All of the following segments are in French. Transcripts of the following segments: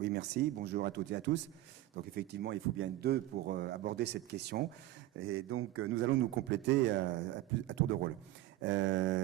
Oui, merci. Bonjour à toutes et à tous. Donc effectivement, il faut bien être deux pour aborder cette question. Et donc nous allons nous compléter à tour de rôle.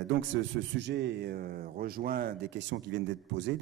Donc ce sujet rejoint des questions qui viennent d'être posées.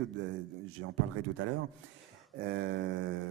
J'en parlerai tout à l'heure.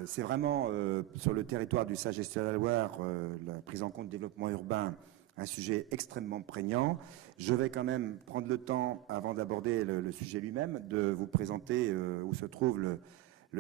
C'est vraiment sur le territoire du Sage Estuaire de la Loire, la prise en compte du développement urbain, un sujet extrêmement prégnant. Je vais quand même prendre le temps, avant d'aborder le sujet lui-même, de vous présenter où se trouve le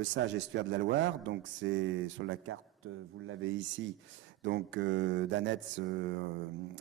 Sage Estuaire de la Loire. Donc c'est sur la carte, vous l'avez ici, donc d'Annetz,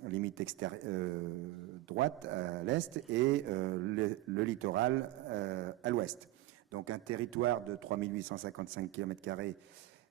limite droite à l'est, et le littoral à l'ouest. Donc un territoire de 3855 km²,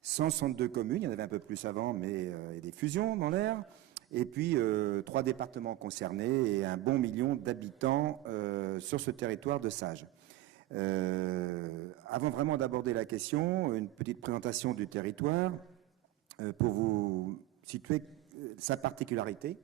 162 communes, il y en avait un peu plus avant, mais il y a des fusions dans l'air. Et puis 3 départements concernés et un bon million d'habitants sur ce territoire de Sage. Avant vraiment d'aborder la question, une petite présentation du territoire pour vous situer sa particularité.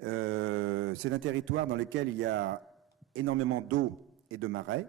C'est un territoire dans lequel il y a énormément d'eau et de marais.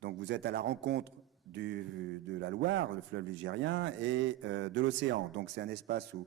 Donc vous êtes à la rencontre de la Loire, le fleuve ligérien, et de l'océan. Donc c'est un espace où,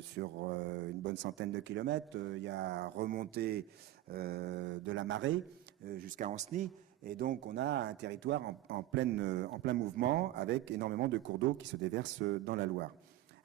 sur une bonne centaine de kilomètres, il y a remontée de la marée jusqu'à Ancenis. Et donc on a un territoire en plein mouvement, avec énormément de cours d'eau qui se déversent dans la Loire.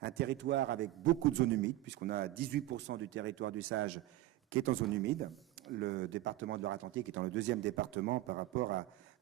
Un territoire avec beaucoup de zones humides, puisqu'on a 18% du territoire du Sage qui est en zone humide. Le département de Loire-Atlantique étant le deuxième département par rapport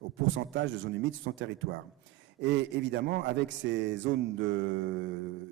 au pourcentage de zones humides sur son territoire. Et évidemment, avec ces zones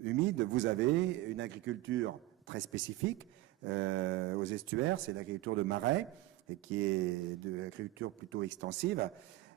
humides, vous avez une agriculture très spécifique aux estuaires, c'est l'agriculture de marais, et qui est de l'agriculture plutôt extensive,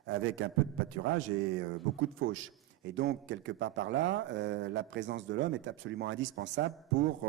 avec un peu de pâturage et beaucoup de fauche. Et donc, quelque part par là, la présence de l'homme est absolument indispensable pour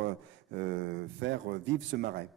faire vivre ce marais.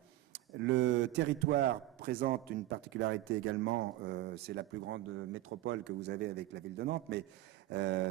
Le territoire présente une particularité également, c'est la plus grande métropole que vous avez avec la ville de Nantes, mais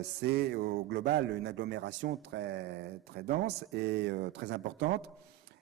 c'est au global une agglomération très, très dense et très importante.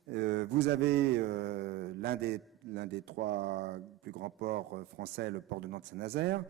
Vous avez l'un des 3 plus grands ports français, le port de Nantes-Saint-Nazaire,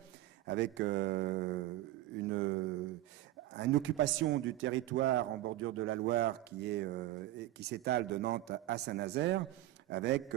avec une occupation du territoire en bordure de la Loire qui s'étale de Nantes à Saint-Nazaire, avec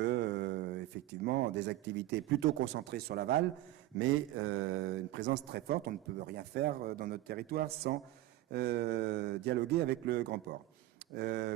effectivement des activités plutôt concentrées sur l'aval, mais une présence très forte. On ne peut rien faire dans notre territoire sans dialoguer avec le grand port.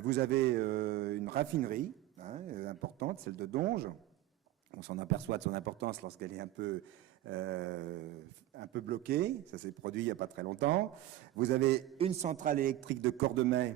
Vous avez une raffinerie importante, celle de Donges. On s'en aperçoit de son importance lorsqu'elle est un peu bloquée. Ça s'est produit il n'y a pas très longtemps. Vous avez une centrale électrique de Cordemais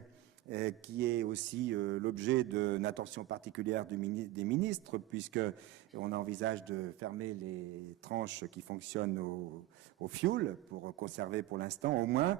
qui est aussi l'objet d'une attention particulière des ministres, puisqu'on envisage de fermer les tranches qui fonctionnent au fioul pour conserver pour l'instant au moins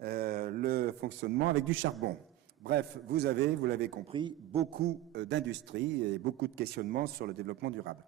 le fonctionnement avec du charbon. Bref, vous avez, vous l'avez compris, beaucoup d'industries et beaucoup de questionnements sur le développement durable.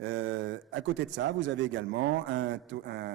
À côté de ça, vous avez également un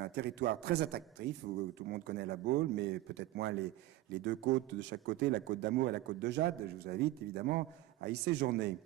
territoire très attractif. Tout le monde connaît la Baule, mais peut-être moins les 2 côtes de chaque côté, la côte d'Amour et la côte de Jade. Je vous invite évidemment à y séjourner.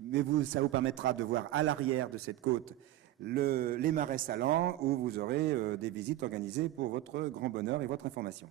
Mais ça vous permettra de voir à l'arrière de cette côte les marais salants, où vous aurez des visites organisées pour votre grand bonheur et votre information.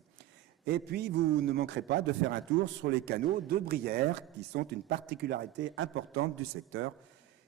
Et puis, vous ne manquerez pas de faire un tour sur les canaux de Brière, qui sont une particularité importante du secteur.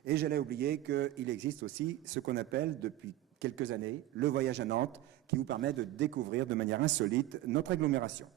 Et j'allais oublier qu'il existe aussi ce qu'on appelle depuis quelques années le voyage à Nantes, qui vous permet de découvrir de manière insolite notre agglomération.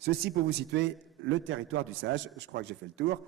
Ceci pour vous situer le territoire du Sage. Je crois que j'ai fait le tour.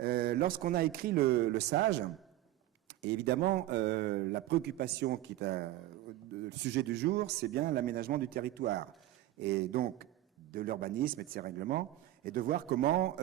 Lorsqu'on a écrit le Sage, et évidemment, la préoccupation qui est le sujet du jour, c'est bien l'aménagement du territoire. Et donc, de l'urbanisme et de ses règlements, et de voir comment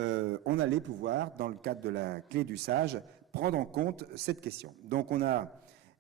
on allait pouvoir, dans le cadre de la clé du Sage, prendre en compte cette question. Donc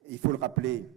il faut le rappeler,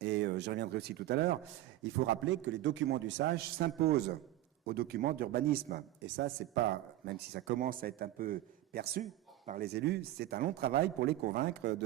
et j'y reviendrai aussi tout à l'heure, il faut rappeler que les documents du Sage s'imposent aux documents d'urbanisme. Et ça, c'est pas, même si ça commence à être un peu perçu par les élus, c'est un long travail pour les convaincre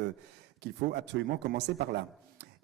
qu'il faut absolument commencer par là.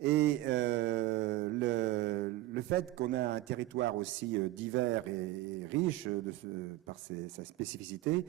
Et le fait qu'on a un territoire aussi divers et riche par sa spécificité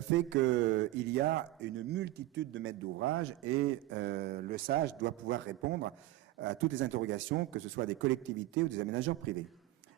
fait qu'il y a une multitude de maîtres d'ouvrage et le Sage doit pouvoir répondre à toutes les interrogations, que ce soit des collectivités ou des aménageurs privés.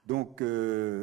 Donc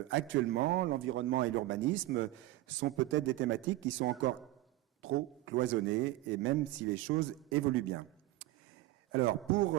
actuellement, l'environnement et l'urbanisme sont peut-être des thématiques qui sont encore trop cloisonnées, et même si les choses évoluent bien. Alors pour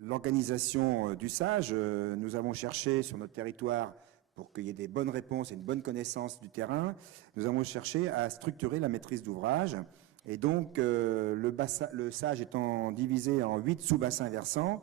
l'organisation du SAGE, nous avons cherché sur notre territoire, pour qu'il y ait des bonnes réponses et une bonne connaissance du terrain, nous avons cherché à structurer la maîtrise d'ouvrage. Et donc, le SAGE étant divisé en 8 sous-bassins versants,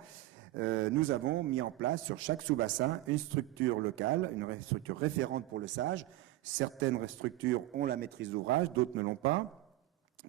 nous avons mis en place sur chaque sous-bassin une structure locale, une structure référente pour le SAGE. Certaines structures ont la maîtrise d'ouvrage, d'autres ne l'ont pas,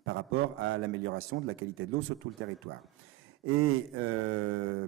par rapport à l'amélioration de la qualité de l'eau sur tout le territoire. Et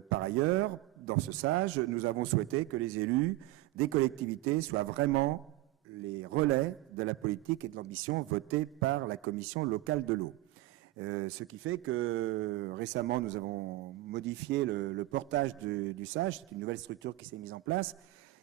par ailleurs, dans ce SAGE, nous avons souhaité que les élus des collectivités soient vraiment les relais de la politique et de l'ambition votée par la commission locale de l'eau. Ce qui fait que récemment, nous avons modifié le portage du SAGE. C'est une nouvelle structure qui s'est mise en place.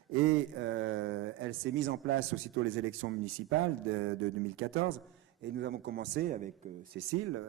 Et elle s'est mise en place aussitôt les élections municipales de 2014. Et nous avons commencé avec Cécile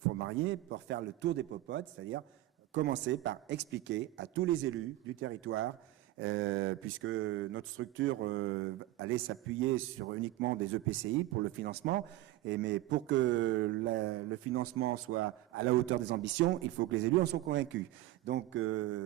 Fourmarier pour faire le tour des popotes, c'est-à-dire commencer par expliquer à tous les élus du territoire, puisque notre structure allait s'appuyer sur uniquement des EPCI pour le financement, mais pour que le financement soit à la hauteur des ambitions, il faut que les élus en soient convaincus. Donc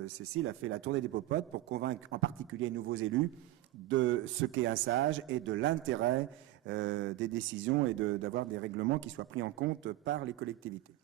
Cécile a fait la tournée des popotes pour convaincre en particulier les nouveaux élus de ce qu'est un SAGE et de l'intérêt des décisions et d'avoir des règlements qui soient pris en compte par les collectivités.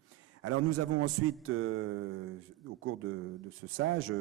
Alors nous avons ensuite, au cours de ce SAGE,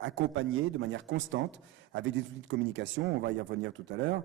accompagné de manière constante avec des outils de communication, on va y revenir tout à l'heure.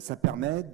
Ça permet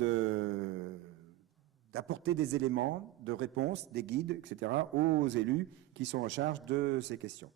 d'apporter des éléments de réponse, des guides, etc., aux élus qui sont en charge de ces questions.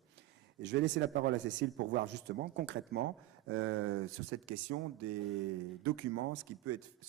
Et je vais laisser la parole à Cécile pour voir justement, concrètement, sur cette question des documents, ce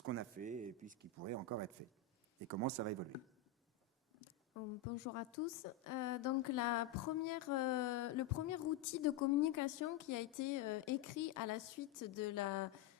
qu'on a fait et puis ce qui pourrait encore être fait, et comment ça va évoluer. Bonjour à tous. Donc le premier outil de communication qui a été écrit à la suite de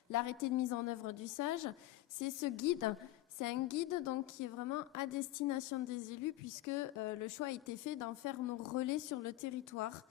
l'arrêté de mise en œuvre du SAGE, c'est ce guide. C'est un guide donc, qui est vraiment à destination des élus, puisque le choix a été fait d'en faire nos relais sur le territoire.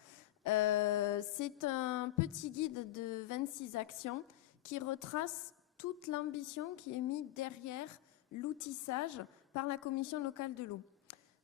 C'est un petit guide de 26 actions qui retrace toute l'ambition qui est mise derrière l'outil SAGE par la Commission locale de l'eau.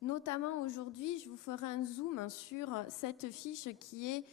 Notamment aujourd'hui, je vous ferai un zoom sur cette fiche qui est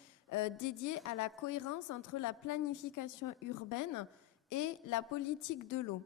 dédiée à la cohérence entre la planification urbaine et la politique de l'eau.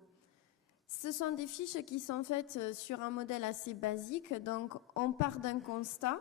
Ce sont des fiches qui sont faites sur un modèle assez basique. Donc, on part d'un constat,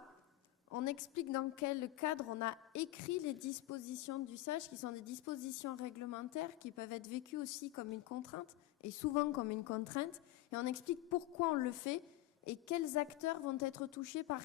on explique dans quel cadre on a écrit les dispositions du SAGE, qui sont des dispositions réglementaires qui peuvent être vécues aussi comme une contrainte, et souvent comme une contrainte, et on explique pourquoi on le fait, et quels acteurs vont être touchés par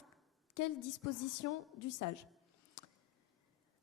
quelles dispositions du SAGE.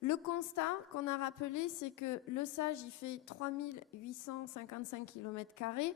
Le constat qu'on a rappelé, c'est que le SAGE, il fait 3855 km²,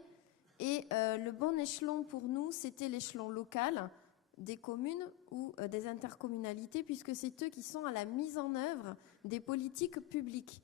et le bon échelon pour nous, c'était l'échelon local des communes ou des intercommunalités, puisque c'est eux qui sont à la mise en œuvre des politiques publiques.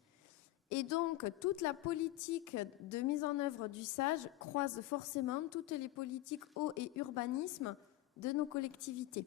Et donc, toute la politique de mise en œuvre du SAGE croise forcément toutes les politiques eau et urbanisme de nos collectivités.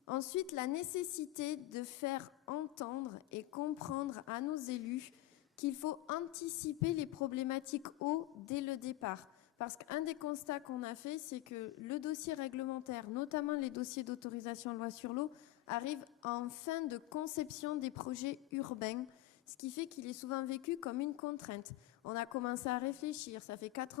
Ensuite, la nécessité de faire entendre et comprendre à nos élus qu'il faut anticiper les problématiques eau dès le départ. Parce qu'un des constats qu'on a fait, c'est que le dossier réglementaire, notamment les dossiers d'autorisation loi sur l'eau, arrive en fin de conception des projets urbains, ce qui fait qu'il est souvent vécu comme une contrainte. On a commencé à réfléchir, ça fait 4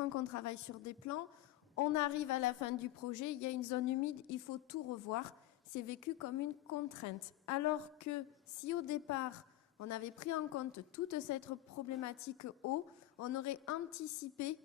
ans qu'on travaille sur des plans, on arrive à la fin du projet, il y a une zone humide, il faut tout revoir, c'est vécu comme une contrainte. Alors que si au départ, on avait pris en compte toute cette problématique eau, on aurait anticipé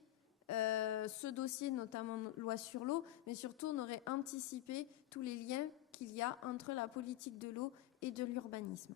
ce dossier, notamment loi sur l'eau, mais surtout on aurait anticipé tous les liens qu'il y a entre la politique de l'eau et de l'urbanisme.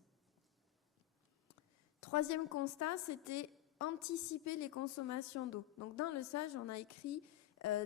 Troisième constat, c'était anticiper les consommations d'eau. Donc dans le SAGE, on a écrit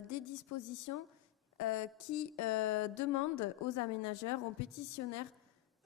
des dispositions qui demandent aux aménageurs, aux pétitionnaires,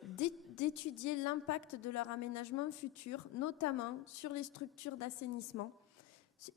d'étudier l'impact de leur aménagement futur, notamment sur les structures d'assainissement,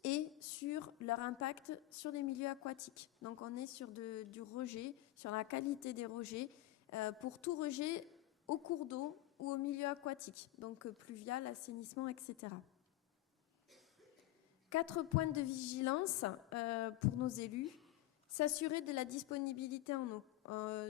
et sur leur impact sur les milieux aquatiques. Donc on est sur du rejet, sur la qualité des rejets, pour tout rejet au cours d'eau ou au milieu aquatique, donc pluvial, assainissement, etc. 4 points de vigilance pour nos élus. S'assurer de la disponibilité en eau.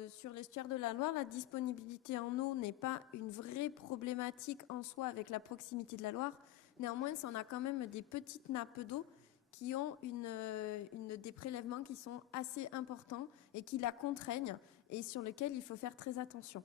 Sur l'estuaire de la Loire, la disponibilité en eau n'est pas une vraie problématique en soi avec la proximité de la Loire. Néanmoins, on a quand même des petites nappes d'eau qui ont des prélèvements qui sont assez importants et qui la contraignent et sur lesquels il faut faire très attention.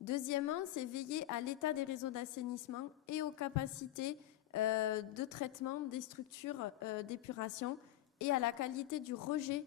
Deuxièmement, c'est veiller à l'état des réseaux d'assainissement et aux capacités de traitement des structures d'épuration et à la qualité du rejet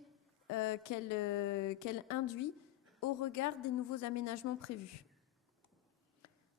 qu'elle induit au regard des nouveaux aménagements prévus.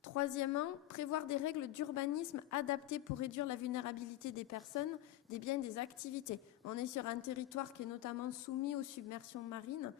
Troisièmement, prévoir des règles d'urbanisme adaptées pour réduire la vulnérabilité des personnes, des biens et des activités. On est sur un territoire qui est notamment soumis aux submersions marines.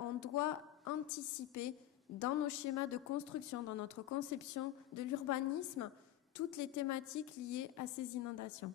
On doit anticiper dans nos schémas de construction, dans notre conception de l'urbanisme, toutes les thématiques liées à ces inondations.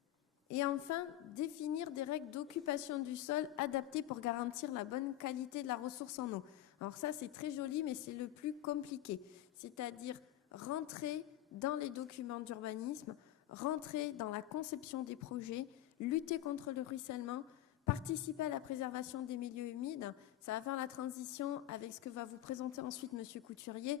Et enfin, définir des règles d'occupation du sol adaptées pour garantir la bonne qualité de la ressource en eau. Alors ça, c'est très joli, mais c'est le plus compliqué. C'est-à-dire rentrer dans les documents d'urbanisme, rentrer dans la conception des projets, lutter contre le ruissellement, participer à la préservation des milieux humides. Ça va faire la transition avec ce que va vous présenter ensuite M. Couturier.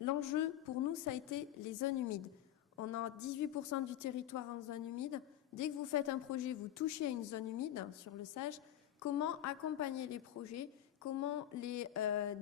L'enjeu, pour nous, ça a été les zones humides. On a 18% du territoire en zone humide. Dès que vous faites un projet, vous touchez à une zone humide sur le Sage. Comment accompagner les projets ? Comment les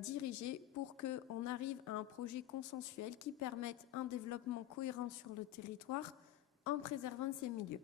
diriger pour qu'on arrive à un projet consensuel qui permette un développement cohérent sur le territoire en préservant ces milieux ?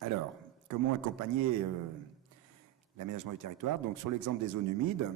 Alors, comment accompagner l'aménagement du territoire ? Donc, sur l'exemple des zones humides,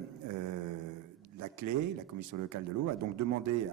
la commission locale de l'eau, a donc demandé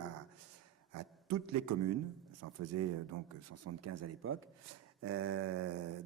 à toutes les communes, ça en faisait donc 175 à l'époque,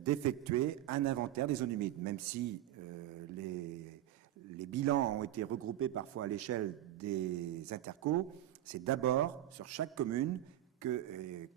d'effectuer un inventaire des zones humides, même si les bilans ont été regroupés parfois à l'échelle des intercos. C'est d'abord sur chaque commune que,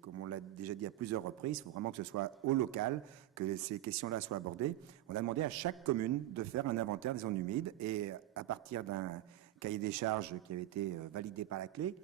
comme on l'a déjà dit à plusieurs reprises, il faut vraiment que ce soit au local, que ces questions-là soient abordées. On a demandé à chaque commune de faire un inventaire des zones humides et à partir d'un cahier des charges qui avait été validé par la clé.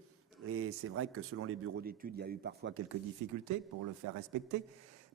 Et c'est vrai que selon les bureaux d'études, il y a eu parfois quelques difficultés pour le faire respecter.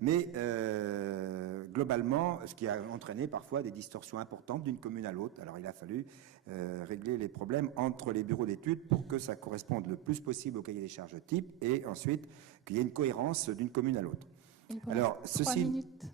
Mais globalement, ce qui a entraîné parfois des distorsions importantes d'une commune à l'autre. Alors il a fallu régler les problèmes entre les bureaux d'études pour que ça corresponde le plus possible au cahier des charges type et ensuite qu'il y ait une cohérence d'une commune à l'autre. Alors, 3 minutes.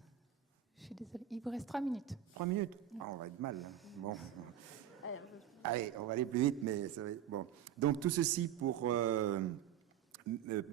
Je suis désolée. Il vous reste 3 minutes. 3 minutes. Ah, on va être mal. Bon. Allez, on va aller plus vite, mais ça va être bon. Donc tout ceci pour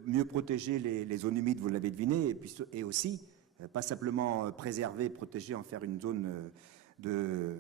mieux protéger les zones humides, vous l'avez deviné, et aussi, pas simplement préserver, protéger, en faire une zone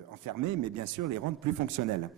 enfermée, mais bien sûr les rendre plus fonctionnelles.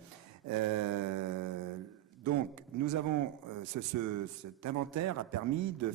Donc, nous avons cet inventaire a permis de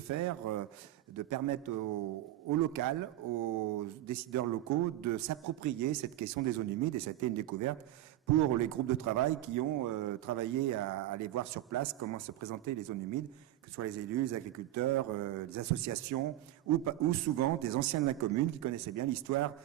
permettre au local, aux décideurs locaux, de s'approprier cette question des zones humides, et ça a été une découverte pour les groupes de travail qui ont travaillé à aller voir sur place comment se présentaient les zones humides, que ce soit les élus, les agriculteurs, les associations, ou souvent des anciens de la commune qui connaissaient bien l'histoire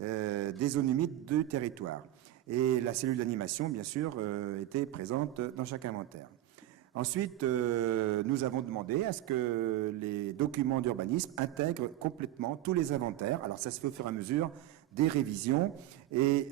des zones humides du territoire. Et la cellule d'animation, bien sûr, était présente dans chaque inventaire. Ensuite, nous avons demandé à ce que les documents d'urbanisme intègrent complètement tous les inventaires. Alors ça se fait au fur et à mesure des révisions, et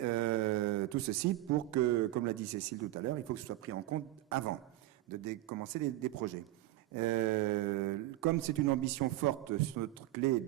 tout ceci pour que, comme l'a dit Cécile tout à l'heure, il faut que ce soit pris en compte avant de commencer des projets. Comme c'est une ambition forte sur notre clé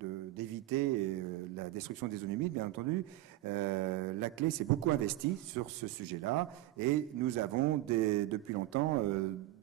d'éviter la destruction des zones humides, bien entendu, la clé s'est beaucoup investie sur ce sujet-là, et nous avons depuis longtemps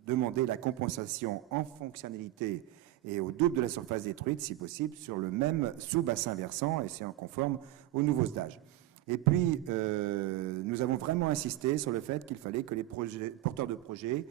demandé la compensation en fonctionnalité et au double de la surface détruite, si possible, sur le même sous-bassin versant, et c'est en conforme au nouveau stage. Et puis, nous avons vraiment insisté sur le fait qu'il fallait que les porteurs de projets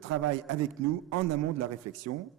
travaillent avec nous en amont de la réflexion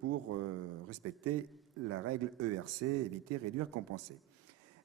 pour respecter la règle ERC, éviter, réduire, compenser.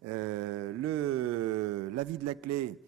L'avis de la clé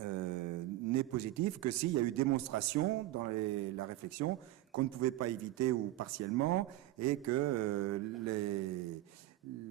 n'est positif que s'il y a eu démonstration dans la réflexion qu'on ne pouvait pas éviter ou partiellement et que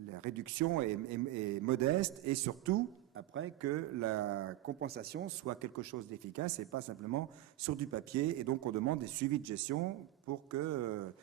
la réduction est modeste et surtout après que la compensation soit quelque chose d'efficace et pas simplement sur du papier. Et donc on demande des suivis de gestion pour que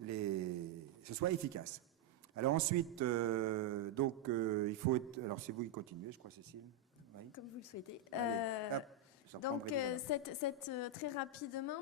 ce soit efficace. Alors ensuite, il faut être... Alors c'est vous qui continuez, je crois, Cécile. Oui. Comme vous le souhaitez. Très rapidement,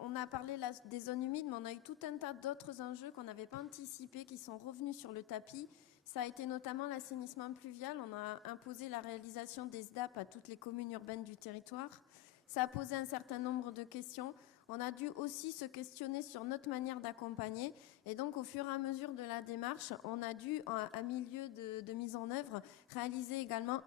on a parlé là des zones humides, mais on a eu tout un tas d'autres enjeux qu'on n'avait pas anticipés, qui sont revenus sur le tapis. Ça a été notamment l'assainissement pluvial. On a imposé la réalisation des SDAP à toutes les communes urbaines du territoire. Ça a posé un certain nombre de questions. On a dû aussi se questionner sur notre manière d'accompagner. Et donc, au fur et à mesure de la démarche, on a dû, à milieu de mise en œuvre, réaliser également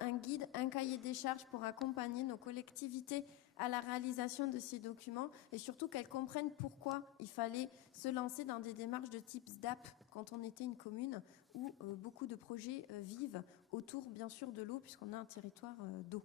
un guide, un cahier des charges pour accompagner nos collectivités à la réalisation de ces documents et surtout qu'elles comprennent pourquoi il fallait se lancer dans des démarches de type SDAP quand on était une commune où beaucoup de projets vivent autour, bien sûr, de l'eau, puisqu'on a un territoire d'eau.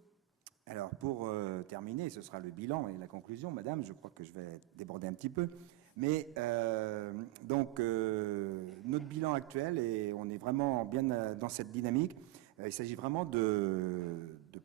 Alors, pour terminer, ce sera le bilan et la conclusion, madame, je crois que je vais déborder un petit peu. Mais notre bilan actuel, et on est vraiment bien dans cette dynamique, il s'agit vraiment de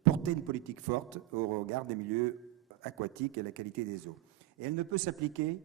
porter une politique forte au regard des milieux aquatiques et la qualité des eaux. Et elle ne peut s'appliquer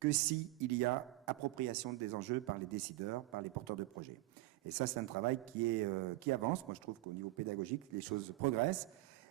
que s'il y a appropriation des enjeux par les décideurs, par les porteurs de projets. Et ça, c'est un travail qui avance. Moi, je trouve qu'au niveau pédagogique, les choses progressent.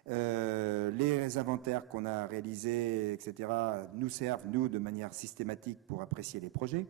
Les inventaires qu'on a réalisés, etc., nous servent, nous, de manière systématique pour apprécier les projets.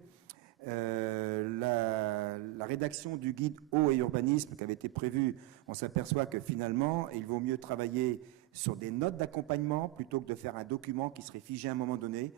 La rédaction du guide eau et urbanisme qui avait été prévue, on s'aperçoit que finalement, il vaut mieux travailler sur des notes d'accompagnement plutôt que de faire un document qui serait figé à un moment donné.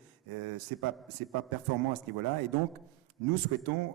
C'est pas performant à ce niveau-là. Et donc, nous souhaitons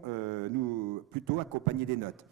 plutôt accompagner des notes.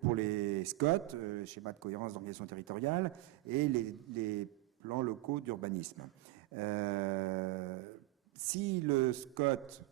Pour les SCOT, schéma de cohérence d'organisation territoriale, et les plans locaux d'urbanisme. Si le SCOT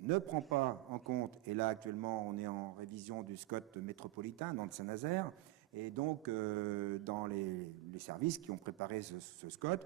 ne prend pas en compte, et là actuellement on est en révision du SCOT métropolitain dans le Saint-Nazaire, et donc dans les services qui ont préparé ce SCOT,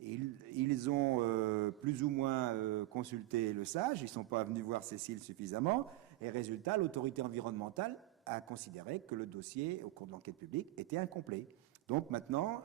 ils ont plus ou moins consulté le SAGE, ils ne sont pas venus voir Cécile suffisamment, et résultat, l'autorité environnementale a considéré que le dossier, au cours de l'enquête publique, était incomplet. Donc maintenant,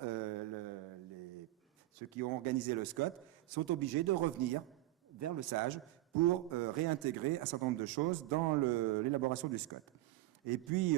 ceux qui ont organisé le SCOT sont obligés de revenir vers le SAGE pour réintégrer un certain nombre de choses dans l'élaboration du SCOT. Et puis,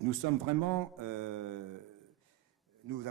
nous avons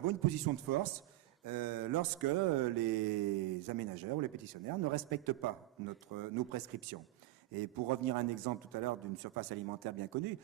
une position de force lorsque les aménageurs ou les pétitionnaires ne respectent pas nos prescriptions. Et pour revenir à un exemple tout à l'heure d'une surface alimentaire bien connue,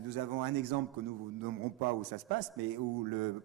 nous avons un exemple que nous ne nommerons pas où ça se passe, mais où leur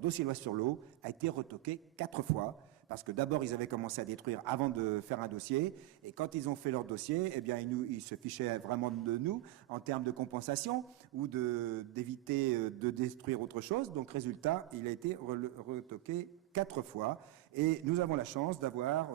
dossier loi sur l'eau a été retoqué 4 fois, parce que d'abord ils avaient commencé à détruire avant de faire un dossier, et quand ils ont fait leur dossier, eh bien ils se fichaient vraiment de nous en termes de compensation ou d'éviter de détruire autre chose. Donc résultat, il a été retoqué 4 fois. Et nous avons la chance d'avoir,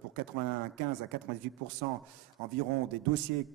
pour 95 à 98% environ des dossiers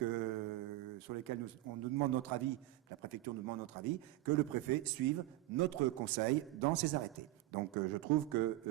sur lesquels on nous demande notre avis, la préfecture nous demande notre avis, que le préfet suive notre conseil dans ses arrêtés. Donc je trouve que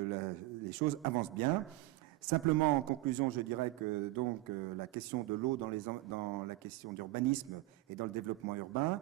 les choses avancent bien. Simplement, en conclusion, je dirais que la question de l'eau dans la question d'urbanisme et dans le développement urbain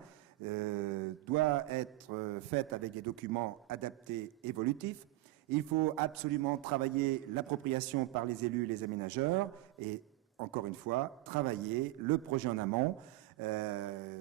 doit être faite avec des documents adaptés, évolutifs. Il faut absolument travailler l'appropriation par les élus et les aménageurs et, encore une fois, travailler le projet en amont.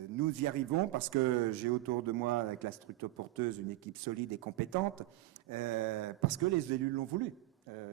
Nous y arrivons parce que j'ai autour de moi, avec la structure porteuse, une équipe solide et compétente, parce que les élus l'ont voulu.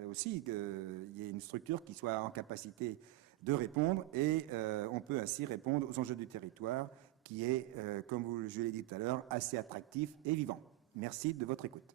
Aussi, qu'il y ait une structure qui soit en capacité de répondre et on peut ainsi répondre aux enjeux du territoire qui est, comme je l'ai dit tout à l'heure, assez attractif et vivant. Merci de votre écoute.